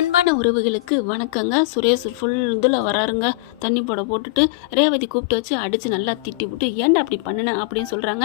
அன்பான உறவுகளுக்கு வணக்கங்க. சுரேஷ் ஃபுல் இதில் வராருங்க. தண்ணி போட்டுட்டு ரேவதி கூப்பிட்டு வச்சு அடித்து நல்லா திட்டி விட்டு ஏன்டா அப்படி பண்ணினேன் அப்படின்னு சொல்கிறாங்க.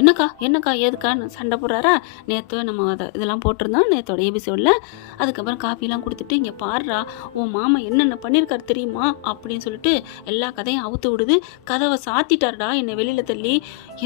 என்னக்கா ஏதுக்கா சண்டை போடுறாரா? நேற்று நம்ம இதெல்லாம் போட்டிருந்தோம் நேற்றோட எபிசோடில். அதுக்கப்புறம் காஃபிலாம் கொடுத்துட்டு இங்கே பாடுறா உன் மாமா என்னென்ன பண்ணியிருக்காரு தெரியுமா அப்படின்னு சொல்லிட்டு எல்லா கதையும் அவுத்து விடுது. கதவை சாத்திட்டாருடா என்னை வெளியில் தள்ளி.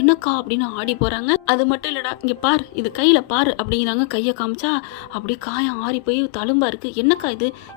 என்னக்கா அப்படின்னு ஆடி போகிறாங்க. அது மட்டும் இல்லைடா இங்கே பார், இது கையில் பாரு அப்படிங்கிறாங்க. கையை காமிச்சா அப்படியே காயம் ஆறி போய் தழும்பா இருக்கு. என்னக்கா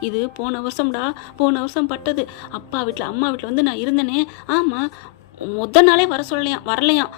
இது போன வருஷம் பட்டது. அப்பா வீட்டில் அம்மா வீட்டில் வந்து நான் இருந்தேனே. ஆமாம், நாளே வரலையாம்.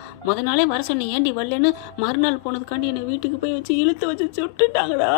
நாளே வர சொன்னேன், ஏண்டி வரலன்னு. மறுநாள் போனதுக்காண்டி என்னை வீட்டுக்கு போய் வச்சு இழுத்து வச்சு சுட்டுட்டாங்கடா.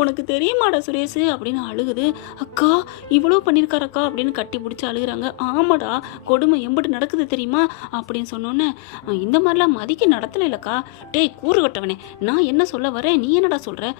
உனக்கு தெரியுமாடா சுரேஷ் அப்படின்னு அழுகுது. அக்கா இவ்வளோ பண்ணியிருக்காரக்கா அப்படின்னு கட்டி பிடிச்சி அழுகுறாங்க. ஆமாடா, கொடுமை எம்பிட்டு நடக்குது தெரியுமா அப்படின்னு சொன்னோன்னே இந்த மாதிரிலாம் மதிக்க நடத்தலை இல்லைக்கா. டேய் கூறு கட்டவனே, நான் என்ன சொல்ல வரேன், நீ என்னடா சொல்கிற?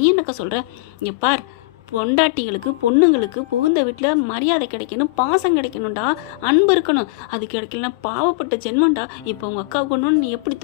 நீ என்னக்கா சொல்கிற? இங்கே பார், பொண்டாட்டிகளுக்கு பொண்ணுங்களுக்கு புகுந்த வீட்டில் மரியாதை கிடைக்கணும், பாசம் கிடைக்கணும்டா, அன்பு இருக்கணும். அது கிடைக்கலன்னா பாவப்பட்ட ஜென்மண்டா. இப்போ உங்கள் அக்கா கொண்டு நீ எப்படி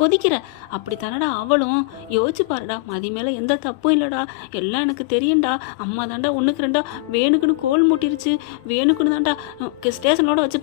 கொதிக்கிற அப்படி தானடா அவளும். யோசிச்சு பாருடா, மதி மேலே எந்த தப்பும் இல்லைடா. எல்லாம் எனக்கு தெரியும்டா. அம்மா தாண்டா ஒன்றுக்கு ரெண்டா வேணுக்குன்னு கோல் மூட்டிருச்சு. வேணுக்குன்னு தாண்டா ஸ்டேஷனோட வச்சு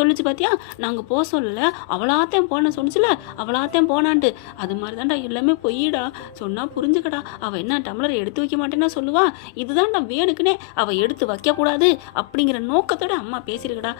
சொல்லிச்சு பார்த்தியா, நாங்கள் போக சொல்லலை, அவளாத்தையும் போன சொன்னிச்சுல, அவளாத்தையும் போனான்ட்டு. அது மாதிரி தாண்டா எல்லாமே பொய்யிடா. சொன்னால் புரிஞ்சுக்கடா. அவள் என்ன டம்ளரை எடுத்து வைக்க மாட்டேன்னா சொல்லுவா. இதுதான் நான் வேணுக்குனே அவ எடுத்து வைக்க கூடாது அப்படிங்கிற நோக்கத்தோட அம்மா பேசிருக்கடா.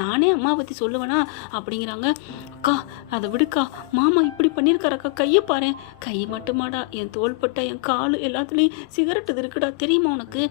நானே அம்மா பத்தி சொல்லுவேனா அப்படிங்கிறாங்க. அக்கா அதை விடுக்கா, மாமா இப்படி பண்ணியிருக்காரக்கா, கையை பாரு. கை மட்டுமாடா, என் தோள்பட்ட என் காலு எல்லாத்துலேயும் சிகரெட்டு இருக்குடா, தெரியுமா உனக்கு?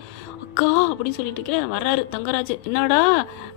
அக்கா அப்படின்னு சொல்லிட்டு இருக்கேன். வர்றாரு தங்கராஜ். என்னடா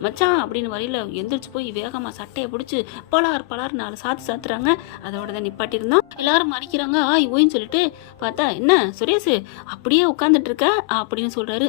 மச்சான் அப்படின்னு வரையில எந்திரிச்சு போய் வேகமாக சட்டையை பிடிச்சி பலார் 4 சாத்துறாங்க. அதோட தான் நிப்பாட்டியிருந்தோம். எல்லாரும் மறிக்கிறாங்க. ஓயின்னு சொல்லிட்டு பார்த்தா என்ன சுரேஷ் அப்படியே உட்காந்துட்டு இருக்க அப்படின்னு சொல்கிறாரு.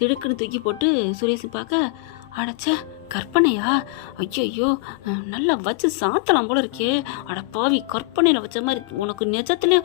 திடுக்குன்னு தூக்கி போட்டு சுரேஷ் பார்க்க, அடைச்ச கற்பனையா? ஐயோ நல்லா வச்சு சாத்தலாம் போல இருக்கே. அட பாவி, கற்பனையில் வச்ச மாதிரி உனக்கு நிஜத்துலேயே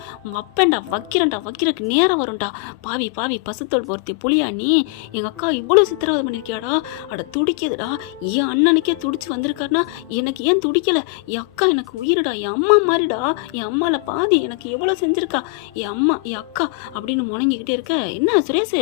வைக்கிறக்கு நேரம் வரும்டா. பாவி பசுத்தோல் பொறுத்திய புளியா நீ? எங்கள் அக்கா இவ்வளோ சித்திரவதை பண்ணியிருக்கியாடா? அட துடிக்குதுடா. என் அண்ணனுக்கே துடிச்சு வந்திருக்காருனா எனக்கு ஏன் துடிக்கலை? என் அக்கா எனக்கு உயிரிடா, என் அம்மா மாதிரிடா. என் அம்மாவில் பாதி எனக்கு எவ்வளோ செஞ்சுருக்கா என் அக்கா அப்படின்னு முணங்கிக்கிட்டே இருக்க. என்ன சுரேஷ்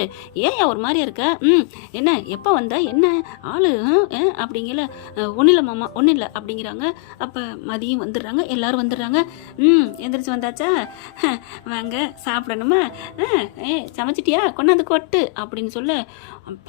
ஏன் ஒரு மாதிரியா இருக்க? என்ன எப்போ வந்த? என்ன ஆளு அப்படிங்கல? ஒன்றும் இல்லை மாமா, ஒன்றும் இல்லை அப்படிங்கிறாங்க. அப்போ மதியம் வந்துடுறாங்க, எல்லாரும் வந்துடுறாங்க. எந்திரிச்சு வந்தாச்சா, வாங்க சாப்பிடணுமா, சமைச்சிட்டியா, கொண்டாந்து கொட்டு அப்படின்னு சொல்ல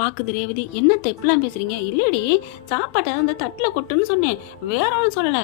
பார்க்குது ரேவதி. என்னத்தை இப்படிலாம் பேசுறீங்க? இல்லடி, சாப்பாட்டை அந்த தட்டில் கொட்டுன்னு சொன்னேன், வேற ஒன்றும் சொல்லலை.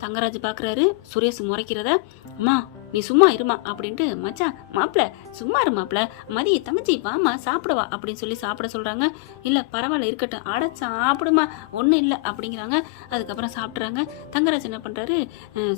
தங்கராஜ் பார்க்குறாரு சுரேஷ் முறைக்கிறத. அம்மா நீ சும்மா இருமா அப்படின்ட்டு, மச்சான் மாப்பிள்ள சும்மா இரு மாப்பிள்ள, மதி தங்கச்சி வாமா சாப்பிடுவா அப்படின்னு சொல்லி சாப்பிட சொல்கிறாங்க. இல்லை பரவாயில்ல இருக்கட்டும், அட சாப்பிடுமா, ஒன்றும் இல்லை அப்படிங்கிறாங்க. அதுக்கப்புறம் சாப்பிட்றாங்க. தங்கராஜ் என்ன பண்ணுறாரு,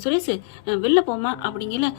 சுரேஷ் வெளில போமா அப்படிங்கல.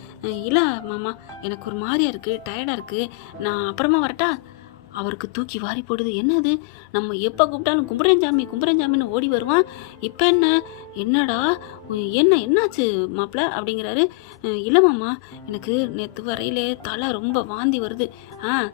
இல்லை மாமா எனக்கு ஒரு மாதிரியா இருக்குது, டயர்டாக இருக்குது, நான் அப்புறமா வரட்டா? அவருக்கு தூக்கி வாரி போடுது. என்னது, நம்ம எப்போ கூப்பிட்டாலும் கும்புரஞ்சாமின்னு ஓடி வருவான். இப்போ என்னடா என்னாச்சு மாப்பிள்ள அப்படிங்கிறாரு. இல்லை மாமா, எனக்கு நேற்று வரையிலே தலை ரொம்ப வாந்தி வருது.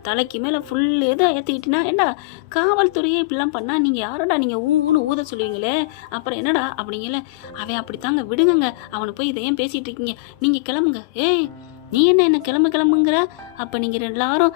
தலைக்கு மேலே ஃபுல் எதை ஏற்றிக்கிட்டினா ஏண்டா காவல்துறையே இப்படிலாம் பண்ணால் நீங்கள் யாரோடா நீங்கள் ஊன்னு ஊத சொல்லுவீங்களே, அப்புறம் என்னடா அப்படிங்கல. அவன் அப்படித்தாங்க, விடுங்க, அவனை போய் இதை ஏன் பேசிகிட்டு இருக்கீங்க, நீங்கள் கிளம்புங்க. ஏய் நீ என்ன கிளம்புங்கிற? அப்போ நீங்கள் எல்லாரும்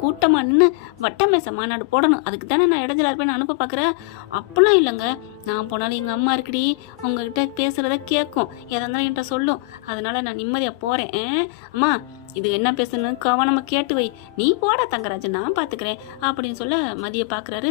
கூட்டமாக நின்று வட்டமேச மாநாடு போடணும், அதுக்கு தானே நான் இடைஞ்சலா இருப்பேன்னு அனுப்ப பார்க்குறேன். அப்படிலாம் இல்லைங்க, நான் போனாலும் எங்கள் அம்மா இருக்குடி, உங்ககிட்ட பேசுகிறத கேட்கும், எதாக இருந்தாலும் என்கிட்ட சொல்லும், அதனால் நான் நிம்மதியாக போகிறேன். அம்மா இது என்ன பேசணுன்னு கவனமாக கேட்டு வை, நீ போட தங்கராஜ், நான் பார்த்துக்கிறேன் அப்படின்னு சொல்ல மதியை பார்க்குறாரு.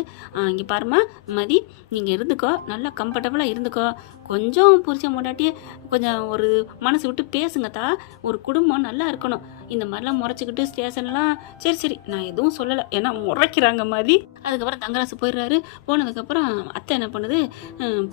இங்கே பாருமா மதி, நீங்கள் இருந்துக்கோ, நல்லா கம்ஃபர்டபுளாக இருந்துக்கோ, கொஞ்சம் புரிச்ச முன்னாட்டியே கொஞ்சம் ஒரு மனசு விட்டு பேசுங்கத்தா, ஒரு குடும்பம் நல்லா இருக்கணும். இந்த மாதிரிலாம் முறைச்சிக்கிட்டு ஸ்டேஷன்லாம் சரி நான் எதுவும் சொல்லலை, ஏன்னா முறைக்கிறாங்க மதி. அதுக்கப்புறம் தங்கராசு போயிடுறாரு. போனதுக்கப்புறம் அத்தை என்ன பண்ணுது,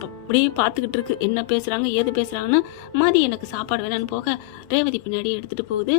அப்படியே பார்த்துக்கிட்டு இருக்கு என்ன பேசுகிறாங்க ஏது பேசுகிறாங்கன்னு. மதி எனக்கு சாப்பாடு வேணான்னு போக ரேவதி பின்னாடி எடுத்துகிட்டு போகுது.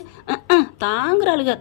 தாங்குறாளுங்க,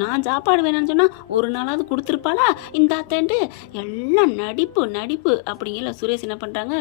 நான் சாப்பாடு வேணான்னு சொன்னால் ஒரு நாளாவது கொடுத்துருப்பாளா இந்த அத்தைன்ட்டு. எல்லாம் நடிப்பு அப்படிங்கல. சுரேஷ் என்ன பண்ணுறாங்க,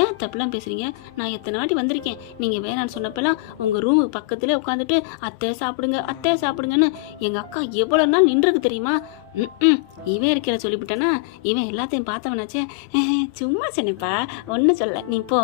ஏன் தப்பெல்லாம் பேசுகிறீங்க? நான் எத்தனை வாட்டி வந்திருக்கேன், நீங்கள் வேணான்னு சொன்னப்பெல்லாம் உங்கள் ரூமு பக்கத்துலேயே உட்காந்துட்டு அத்தை சாப்பிடுங்க அத்தை சாப்பிடுங்கன்னு எங்கள் அக்கா எவ்வளோ நாள் நின்றுருக்கு தெரியுமா? ம் இவன் இருக்கிற சொல்லிவிட்டேன்னா இவன் எல்லாத்தையும் பார்த்தவனாச்சே. சும்மா சொன்னப்பா, ஒன்றும் சொல்ல, நீ போ.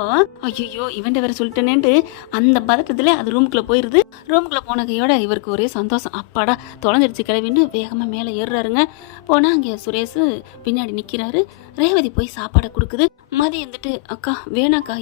ஐயோ இவன்ட்ட வேற சொல்லிட்டேனேன்ட்டு அந்த பதட்டத்தில் அது ரூமுக்குள்ளே போயிடுது. ரூமுக்குள்ளே போன கையோட இவருக்கு ஒரே சந்தோஷம். அப்பாடா தொலைஞ்சிருச்சு கிளவின்னு வேகமாக மேலே ஏறுறாருங்க. போனால் அங்கே சுரேஷ் பின்னாடி நிற்கிறாரு. ரேவதி போய் சாப்பாடை கொடுக்குது. மதி இருந்துட்டு அக்கா வேணாக்கா,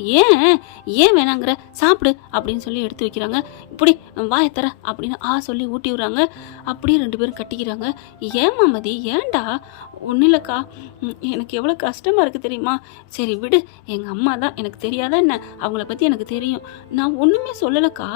ஏன் வேணாங்கிற, சாப்பிடு அப்படின்னு சொல்லி எடுத்து வைக்கிறாங்க. இப்படி வாயத்தர அப்படின்னு சொல்லி ஊட்டி விடுறாங்க. அப்படியே 2 பேரும் கட்டிக்கிறாங்க. ஏமா மதி, ஏன்டா? ஒன்றும் இல்லைக்கா, எனக்கு எவ்வளோ கஷ்டமாக இருக்குது தெரியுமா? சரி விடு, எங்கள் அம்மா தான், எனக்கு தெரியாதா என்ன? அவங்கள பற்றி எனக்கு தெரியும். நான் ஒன்றுமே சொல்லலைக்கா.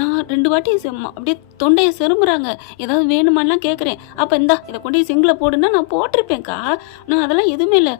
நான் 2 வாட்டி அப்படியே தொண்டையை செரும்புறாங்க. ஏதாவது வேணுமான்லாம் கேட்குறேன். அப்போ இந்தா இதை கொண்டு போய் சிங்கில் போடுன்னா நான் போட்டிருப்பேன்க்கா. நான் அதெல்லாம் எதுவுமே இல்லை.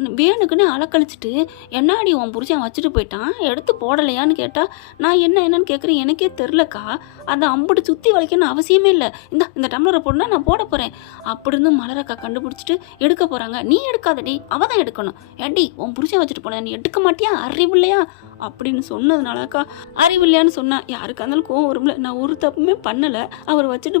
வேணுக்குன்னு அலக்கழிச்சிட்டு என்னாடி உன் புருஷன் வச்சுட்டு போயிட்டான், எடுத்து போடலையான்னு கேட்டால் நான் என்னன்னு கேட்குறேன். எனக்கே தெரிலக்கா. அதை அம்புட்டு சுற்றி வளைக்கணும்னு அவசியமே இல்லை. இந்த டம்ளரை போடுனா நான் போட போகிறேன் அப்படின்னு மலரக்கா கண்டுபிடிச்சிட்டு எடுக்க போகிறாங்க. நீ எடுக்காதடி, அவ தான் எடுக்கணும். ஏண்டி உன் புருஷன் வச்சுட்டு போன, நீ எடுக்க மாட்டியா? அறிவில்லையா அப்படின்னு சொன்னதுனாலக்கா. அறிவில்லையான்னு சொன்னால் யாருக்கா இருந்தாலும் கோவம் வரும்ல. நான் ஒரு தப்புமே பண்ணலை, அவர் வச்சுட்டு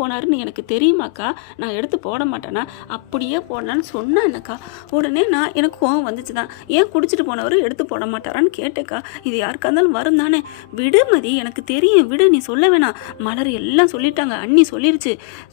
போனாருன்னு எனக்கு தெரியுமாக்கா. நான் எடுத்து போட மாட்டேனா? அப்படியே போடலான்னு சொன்னேன் என்னக்கா. உடனே எனக்கு கோவம் வந்துச்சு தான். ஏன் குடிச்சிட்டு போனவர் எடுத்து போட மாட்டாரான்னு கேட்டேக்கா. இது யாருக்கா இருந்தாலும் வரும் தானே. விடு மதி, எனக்கு தெரியும், விடு, நீ சொல்ல வேணாம். மலர் எல்லாம் சொல்லிட்டாங்க, அண்ணி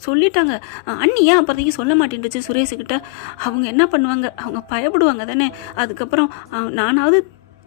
சொல்லிட்டாங்க. அண்ணி ஏன் அப்போதைக்கு சொல்ல மாட்டேன்டுச்சு சுரேஷுக்கிட்ட? அவங்க என்ன பண்ணுவாங்க, அவங்க பயப்படுவாங்க தானே. அதுக்கப்புறம் நானாவது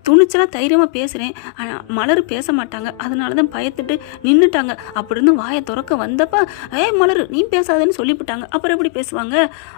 துணிச்சலாக தைரியமாக பேசுகிறேன். ஆனால் மலர் பேச மாட்டாங்க. அதனால தான் பயத்துட்டு நின்றுட்டாங்க. அப்படி இருந்து வாயை திறக்க வந்தப்போ மலர் நீ பேசாதேன்னு சொல்லிவிட்டாங்க. அப்புறம் எப்படி பேசுவாங்க?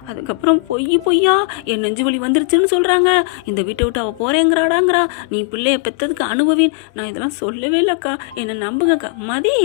அதுக்கப்புறம் பொய்யா என் நெஞ்சு வலி வந்துருச்சுன்னு சொல்கிறாங்க. இந்த வீட்டை விட்டு அவள் போகிறேங்கிறாடாங்கிறா. நீ பிள்ளைய பெற்றதுக்கு அனுபவின். நான் இதெல்லாம் சொல்லவே இல்லைக்கா, என்னை நம்புங்கக்கா. மதி,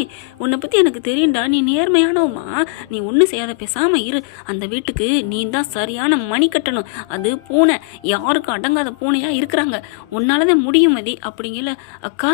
உன்னை பற்றி எனக்கு தெரியும்டா, நீ நேர்மையானவமா. நீ ஒன்றும் செய்யாத, பேசாமல் இரு. அந்த வீட்டுக்கு நீ தான் சரியான மணி கட்டணும். அது பூனை, யாருக்கும் அடங்காத பூனையாக இருக்கிறாங்க. உன்னால முடியும் மதி அப்படிங்கல. அக்கா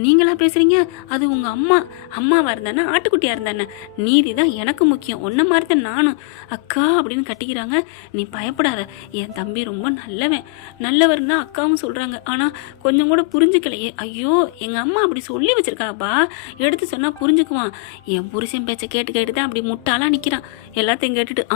நீங்களா பேசுறீங்க? அது உங்க அம்மாவா இருந்தானே, ஆட்டுக்குட்டியா இருந்தானே, நீதி தான் எனக்கு முக்கியம். ஒன்ன மாதிரி தான் நானும். அக்கா அப்படின்னு கட்டிக்கிறாங்க. நீ பயப்படாத, என் தம்பி ரொம்ப நல்லவர்னு தான் அக்காவும் சொல்றாங்க. ஆனா கொஞ்சம் கூட புரிஞ்சுக்கலையே. ஐயோ எங்க அம்மா அப்படி சொல்லி வச்சிருக்காப்பா, எடுத்து சொன்னா புரிஞ்சுக்குவான். என் புருஷன் பேச்சை கேட்டு தான் அப்படி முட்டாளா நிக்கிறான். எல்லாத்தையும் கேட்டுட்டு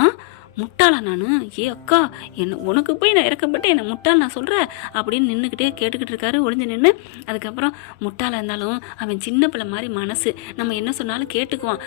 முட்டாளா நான்? அக்கா, என்ன உனக்கு போய் நான் இறக்கப்பட்டு என்னை முட்டாள் நான் சொல்கிறேன் அப்படின்னு நின்றுக்கிட்டே கேட்டுக்கிட்டு இருக்காரு ஒளிஞ்சு நின்று. அதுக்கப்புறம் முட்டாளாக இருந்தாலும் அவன் சின்ன பிள்ளை மாதிரி மனசு, நம்ம என்ன சொன்னாலும் கேட்டுக்குவான்.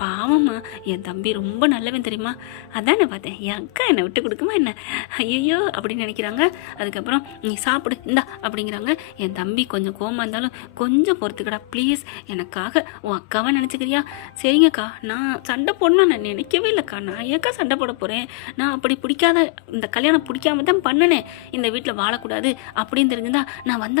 பாவம்மா, என் தம்பி ரொம்ப நல்லவன் தெரியுமா? அதான் நான் பார்த்தேன், என் அக்கா என்னை விட்டு கொடுக்குமா என்ன? ஐயோ அப்படின்னு நினைக்கிறாங்க. அதுக்கப்புறம் நீ சாப்பிடு இந்தா அப்படிங்கிறாங்க. என் தம்பி கொஞ்சம் கோவமாக இருந்தாலும் கொஞ்சம் பொறுத்துக்கடா ப்ளீஸ், எனக்காக உன் அக்காவை நினச்சிக்கிறியா? சரிங்கக்கா, நான் சண்டை போடணும் நான் நினைக்கவே இல்லைக்கா. நான் ஏக்கா சண்டை போட போகிறேன்? நான் அப்படி பிடிக்காத, இந்த கல்யாணம் பிடிக்காம தான் பண்ணினேன். இந்த வீட்டில் வாழக்கூடாது அப்படின்னு தெரிஞ்சுதா நான் வந்த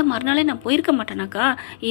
மறுநாளே நான் போயிருக்க மாட்டேனாக்கா.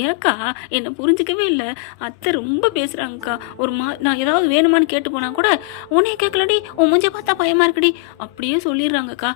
ஏக்கா என்னை புரிஞ்சிக்கவே இல்லை. அத்தை ரொம்ப பேசுகிறாங்கக்கா. நான் ஏதாவது வேணுமான்னு கேட்டு போனால் கூட உன்னைய கேட்கலடி, உன் மூஞ்சை பார்த்தா பயமாக இருக்குடி அப்படியே சொல்லிடுறாங்கக்கா.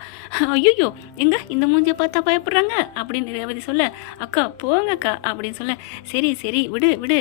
ஐயோ எங்க இந்த மூஞ்சியை பார்த்தா பயப்படுறாங்க அப்படின்னு ரேவதி சொல்ல, அக்கா போங்கக்கா அப்படின்னு சொல்ல, சரி விடு.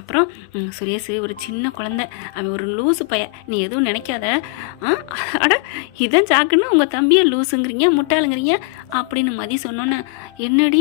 அப்புறம் சுரேஷ் ஒரு சின்ன குழந்தை, அவன் ஒரு லூசு பைய, நீ எதுவும் நினைக்காத. அட இதான் சாக்குன்னு உங்கள் தம்பியை லூசுங்கிறீங்க, முட்டாளுங்கிறீங்க அப்படின்னு மதி சொன்னோன்னே, என்னடி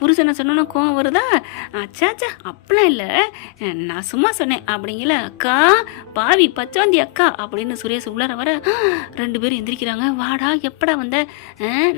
புருஷனை சொன்னோன்னா கோவம் வருதா? அச்சாச்சா அப்படிலாம் இல்லை, நான் சும்மா சொன்னேன் அப்படிங்கல. அக்கா பாவி பச்சோந்தி அக்கா அப்படின்னு சுரேஷ் உள்ளார வர 2 பேரும் எந்திரிக்கிறாங்க. வாடா, எப்படா வந்த?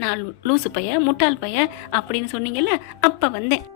நான் லூசு பைய, முட்டாள் பைய அப்படின்னு சொன்னீங்கல்ல, அப்போ வந்தேன்.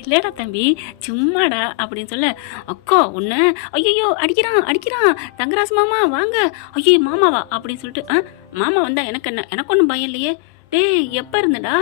இல்லைடா தம்பி சும்மாடா அப்படின்னு சொல்ல, அக்கா ஒன்று ஐயோ அடிக்கிறான் தங்கராசு மாமா வாங்க. ஐயோ மாமாவா அப்படின்னு சொல்லிட்டு, மாமா வந்தா எனக்கு என்ன, எனக்கு ஒன்றும் பயம் இல்லையே. டேய் எப்போ இருந்தடா?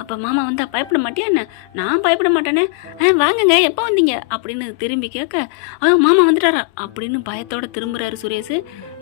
அப்போ மாமா வந்தா பயப்பட மாட்டியா என்ன? நான் பயப்பட மாட்டேனே. வாங்குங்க, எப்போ வந்தீங்க அப்படின்னு திரும்பி கேட்க, மாமா வந்துட்டாரா அப்படின்னு பயத்தோடு திரும்புகிறாரு சுரேஷ்.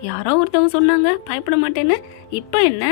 யாரோ ஒருத்தவங்க சொன்னாங்க பயப்பட மாட்டேன்னு, இப்போ என்ன?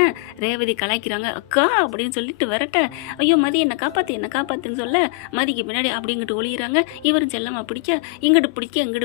ரேவதி கலாய்க்கிறாங்க. அக்கா அப்படின்னு சொல்லிட்டு விரட்ட, ஐயோ மதி என்னை காப்பாற்றுன்னு சொல்ல, மதிக்கு பின்னாடி அப்படிங்கிட்டு ஒளிகிறாங்க. இவரும் செல்லமாக பிடிக்க, இங்கிட்டு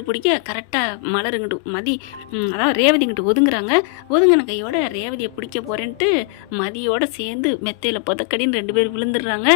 பிடிக்க கரெக்டாக மலர் இங்கிட்டு மதி, அதாவது ரேவதி இங்கிட்டு ஒதுங்குறாங்க. ஒதுங்கின கையோட ரேவதியை பிடிக்க போகிறேன்ட்டு மதியோட சேர்ந்து பயந்து மெத்தையில் புதக்கடின்னு 2 பேர் விழுந்துடுறாங்க.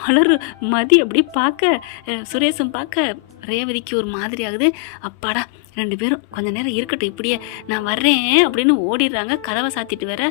மலர் மதி அப்படி பார்க்க, சுரேஷும் பார்க்க ரேவதிக்கு ஒரு மாதிரி ஆகுது. அப்பாடா 2 பேரும் கொஞ்ச நேரம் இருக்கட்டும், இப்படியே நான் வர்றேன் அப்படின்னு ஓடிடுறாங்க. கதவை சாத்திட்டு வேற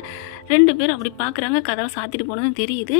2 பேரும் அப்படி பார்க்குறாங்க. கதவை சாத்திட்டு போனதும் தெரியுது.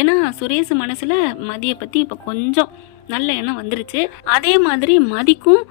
ஏன்னா சுரேஷ் மனசில் மதியை பற்றி இப்போ கொஞ்சம் நல்ல எண்ணம் வந்துருச்சு. அதே மாதிரி மதிக்கும்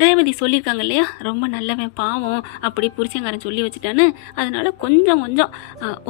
ரேவதி சொல்லியிருக்காங்க இல்லையா, ரொம்ப நல்லவன் பாவம் அப்படி புருஷங்காரன் சொல்லி வச்சுட்டான்னு. அதனால கொஞ்சம் கொஞ்சம்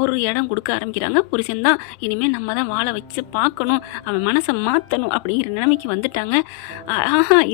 ஒரு இடம் கொடுக்க ஆரம்பிக்கிறாங்க. புருஷன்தான் இனிமேல் நம்ம தான் வாழ வச்சு பார்க்கணும், அவன் மனசை மாற்றணும் அப்படிங்கிற நிலைமைக்கு வந்துட்டாங்க.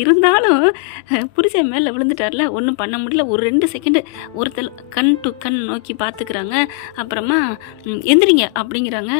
இருந்தாலும் புருஷன் மேலே விழுந்துட்டார்ல, ஒன்றும் பண்ண முடியல. ஒரு 2 செகண்டு ஒருத்தர் கண் டு கண் நோக்கி பார்த்துக்கிறாங்க. அப்புறமா எந்திரிங்க அப்படிங்கிறாங்க.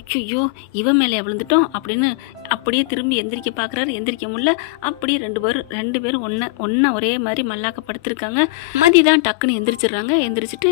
ஐயோ இவன் மேலே விழுந்துட்டோம் அப்படின்னு அப்படியே திரும்பி எந்திரிக்க பார்க்குறாரு. எந்திரிக்க முடியல. அப்படியே 2 பேரும் ஒன்றா ஒரே மாதிரி மல்லாக்கப்படுத்திருக்காங்க. மதி தான் டக்குன்னு எந்திரிச்சிடுறாங்க. எந்திரிச்சிட்டு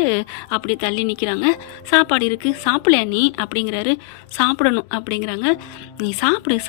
அப்படி தள்ளி நிற்கிறாங்க. சாப்பாடு இருக்குது, சாப்பிடலையா நீ அப்படிங்கிறாரு. சாப்பிடணும் அப்படிங்கிறாங்க. நீ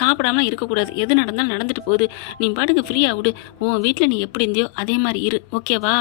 சாப்பிடாம இருக்கக்கூடாது, எது நடந்தாலும் நடந்துட்டு போகுது, நீ பாட்டுக்கு ஃப்ரீயாக விடு, உன் வீட்டில் நீ எப்படி இருந்தியோ அதே மாதிரி இரு, ஓகேவா?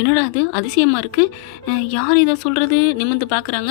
என்னடா அது அதிசயமாக இருக்குது, யார் இதை சொல்கிறது? நிமிர்ந்து பார்க்குறாங்க.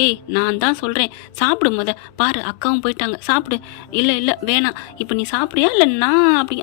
ஏய் நான் தான் சொல்கிறேன், சாப்பிடு பாரு அக்காவும் போயிட்டாங்க, சாப்பிடு. இல்லை வேணாம், இப்போ நீ சாப்பிட்றியா இல்லை நான் அப்படி?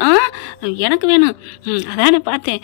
எனக்கு வேணும். அதானே பார்த்தேன்,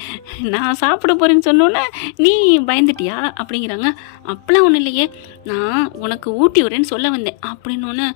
நான் சாப்பிட போகிறேன்னு சொன்னோன்னே நீ பயந்துட்டியா அப்படிங்கிறாங்க. அப்பெல்லாம் ஒன்றும் இல்லையே, நான் உனக்கு ஊட்டி விடுறேன்னு சொல்ல வந்தேன் அப்படின்னோன்னு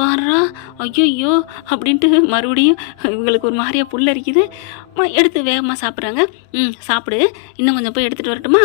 பாரா ஐயோ அப்படின்ட்டு மறுபடியும் இவங்களுக்கு ஒரு மாதிரியாக புல்லரிக்குது. எடுத்து வேகமாக சாப்பிட்றாங்க. சாப்பிடு, இன்னும் கொஞ்சம் போய் எடுத்துகிட்டு வரட்டுமா?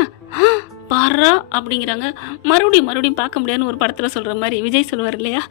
பாரா அப்படிங்கிறாங்க. மறுபடியும் பார்க்க முடியாதுன்னு ஒரு படத்தில் சொல்கிற மாதிரி, விஜய் சொல்லுவார் இல்லையா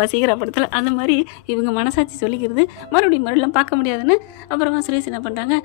வசீகரா படத்தில், அந்த மாதிரி இவங்க மனசாட்சி சொல்லிக்கிறது மறுபடியும் பார்க்க முடியாதுன்னு. அப்புறமா சுரேஷ் என்ன பண்ணுறாங்க,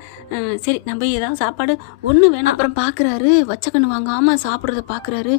சரி நம்ம ஏதாவது சாப்பாடு ஒன்று வேணும். அப்புறம் பார்க்குறாரு, வச்சக்கண்ணு வாங்காமல் சாப்பிட்றத பார்க்குறாரு.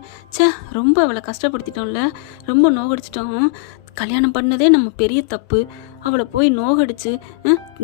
ரொம்ப அவளை கஷ்டப்படுத்திட்டோம்ல, ரொம்ப நோகடிச்சிட்டோம், கல்யாணம் பண்ணதே நம்ம பெரிய தப்பு, அவளை போய் நோகடிச்சு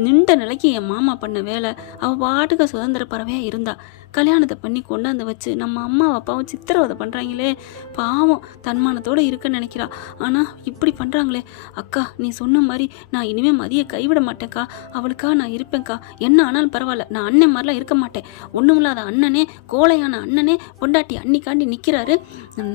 நின்ற நிலைக்கு என் மாமா பண்ண வேலை. அவள் பாட்டுக்கு சுதந்திர பறவையாக இருந்தா, கல்யாணத்தை பண்ணி கொண்டாந்து வச்சு நம்ம அம்மா அப்பாவும் சித்திரவதை பண்ணுறாங்களே, பாவம் தன்மானத்தோடு இருக்கன்னு நினைக்கிறா, ஆனால் இப்படி பண்ணுறாங்களே. அக்கா நீ சொன்ன மாதிரி நான் இனிமேல் மதியை கைவிட மாட்டேன்க்கா, அவளுக்கா நான் இருப்பேன்க்கா, என்ன ஆனாலும் பரவாயில்ல, நான் அண்ணன் மாதிரிலாம் இருக்க மாட்டேன். ஒன்றுமில்லாத அண்ணனே, கோழையான அண்ணனே பொண்டாட்டி அன்னிக்காண்டி நிற்கிறாரு,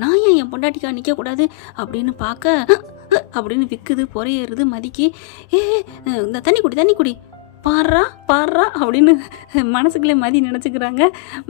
நான் ஏன் என் பொண்டாட்டிக்கா நிற்கக்கூடாது அப்படின்னு பார்க்க அப்படின்னு விற்குது, பொறையேறுது மதிக்கு. இந்த தண்ணி குடி பாடுறா அப்படின்னு மனசுக்குள்ளே மதி நினச்சிக்கிறாங்க.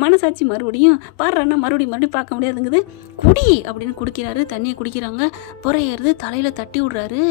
மனசாட்சி மறுபடியும் பாடுறான்னா மறுபடியும் பார்க்க முடியாதுங்குது. குடி அப்படின்னு குடிக்கிறாரு. தண்ணியை குடிக்கிறாங்க. பொறையேறுது, தலையில் தட்டி விடுறாரு.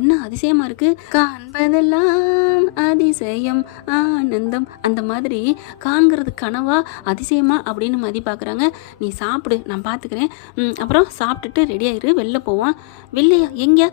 என்ன அதிசயமாக இருக்குது, காண்பதெல்லாம் அதிசயம் ஆனந்தம், அந்த மாதிரி காண்கிறது கனவா அதிசயமா அப்படின்னு மதி பார்க்குறாங்க. நீ சாப்பிடு, நான் பார்த்துக்கிறேன். அப்புறம் சாப்பிட்டுட்டு ரெடியாயிரு, வெளில போவான். வெளிலையா? எங்கே?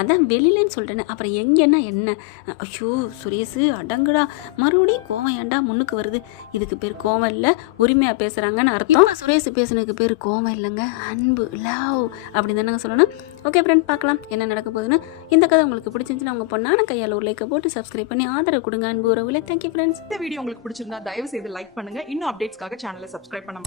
அதான் வெளியிலன்னு சொல்கிறேன்னு, அப்புறம் எங்கன்னா என்ன? ஐயோ சுரேஷு அடங்குடா, மறுபடியும் கோவம் ஏண்டா முன்னுக்கு வருது? இதுக்கு பேர் கோவம் இல்லை, உரிமையாக பேசுகிறாங்கன்னு அர்த்தம். சுரேஷ் பேசுனதுக்கு பேர் கோவம் இல்லைங்க, அன்பு, லவ் அப்படின்னு தானே சொல்லணும். ஓகே ஃப்ரெண்ட், பார்க்கலாம் என்ன நடக்க போகுதுன்னு. இந்த கதை உங்களுக்கு பிடிச்சிருந்துச்சுன்னா உங்கள் பொண்ணான கையால் ஒரு லைக்கை போட்டு சப்ஸ்கிரைப் பண்ணி ஆதரவு கொடுங்க அன்பு உறவுகளே. Thank you friends. இந்த வீடியோ உங்களுக்கு பிடிச்சிருந்தா தயவு செய்து லைக் பண்ணுங்க. இன்னும் அப்டேட்ஸ்க்காக சேனலை சப்ஸ்கிரைப் பண்ண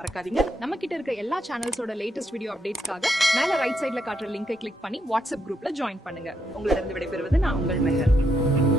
மறக்காதீங்க. நம்ம கிட்ட இருக்க எல்லா சேனல்ஸோட லேட்டஸ்ட் வீடியோ அப்டேட்ஸ்க்காக மேல ரைட் சைட்ல காட்டுற லிங்கை கிளிக் பண்ணி வாட்ஸ்அப் குரூப்ல ஜாயின் பண்ணுங்க. உங்களிடம் விடைபெறுவது நான் உங்கள் மெஹர்.